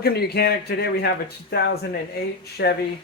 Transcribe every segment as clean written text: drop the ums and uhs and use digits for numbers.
Welcome to Mechanic. Today we have a 2008 Chevy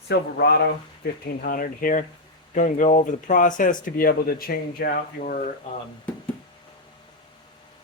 Silverado 1500 here. Going to go over the process to be able to change out your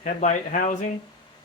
headlight housing,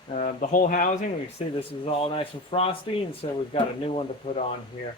the whole housing. We see this is all nice and frosty, and so we've got a new one to put on here.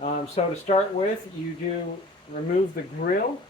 So to start with, you do remove the grille,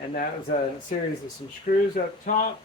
and that was a series of some screws up top,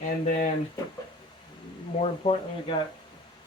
and then more importantly, we got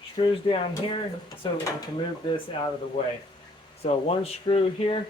screws down here so we can move this out of the way. So one screw here,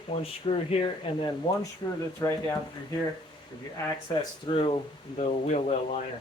and then one screw that's right down through here for your access through the wheel well liner.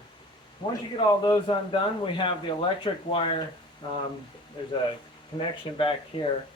Once you get all those undone, we have the electric wire. There's a connection back here.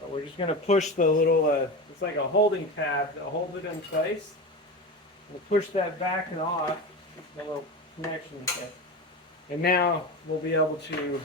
But we're just going to push the little, it's like a holding tab to hold it in place. We'll push that back and off, the little connection here. And now we'll be able to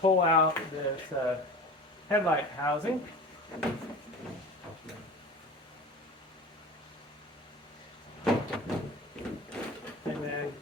pull out this headlight housing. And then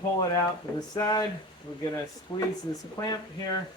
pull it out to the side. We're going to squeeze this clamp here.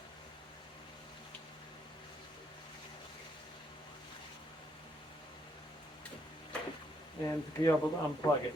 And to be able to unplug it.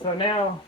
So now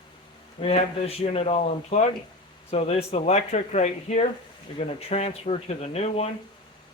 we have this unit all unplugged. So this electric right here, we're going to transfer to the new one.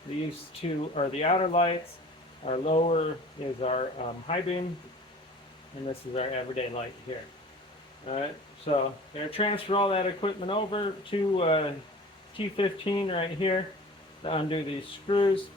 These two are the outer lights. Our lower is our high beam, and this is our everyday light here. All right, so we're going to transfer all that equipment over to T15 right here to undo these screws,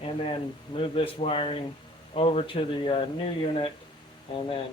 and then move this wiring over to the new unit, and then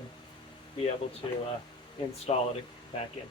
be able to install it back in.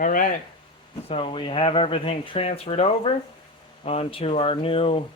All right, so we have everything transferred over onto our new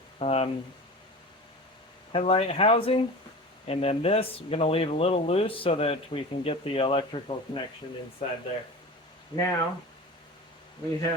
headlight housing, and then this I'm going to leave a little loose so that we can get the electrical connection inside there. Now we'll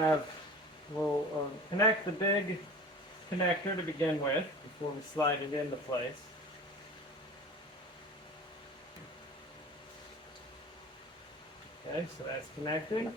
connect the big connector to begin with before we slide it into place. Okay, so that's connected.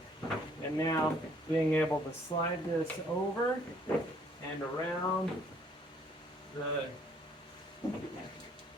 And now being able to slide this over and around the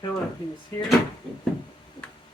pillar piece here,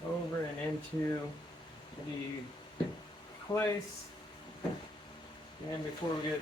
over and into the place. And before we get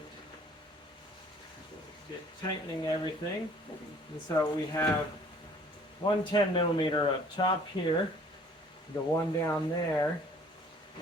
tightening everything, and so we have one 10mm up top here, the one down there.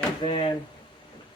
And then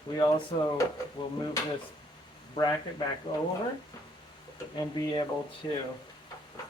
we also will move this bracket back over and be able to,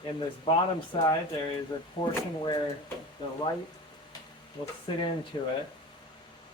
in this bottom side, there is a portion where the light will sit into it,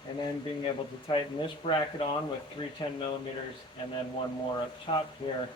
and then being able to tighten this bracket on with 3 10mm and then one more up top here,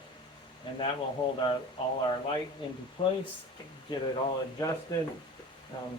and that will hold all our light into place, get it all adjusted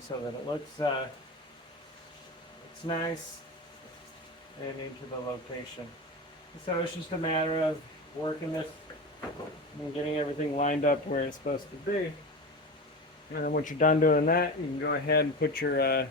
so that it looks nice and into the location. So it's just a matter of working this and getting everything lined up where it's supposed to be. And then once you're done doing that, you can go ahead and put your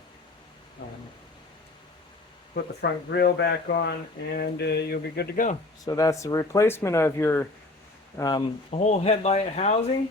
put the front grille back on, and you'll be good to go. So that's the replacement of your whole headlight housing,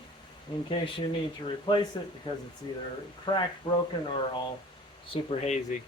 in case you need to replace it because it's either cracked, broken, or all super hazy.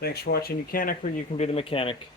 Thanks for watching Mechanic, where you can be the mechanic.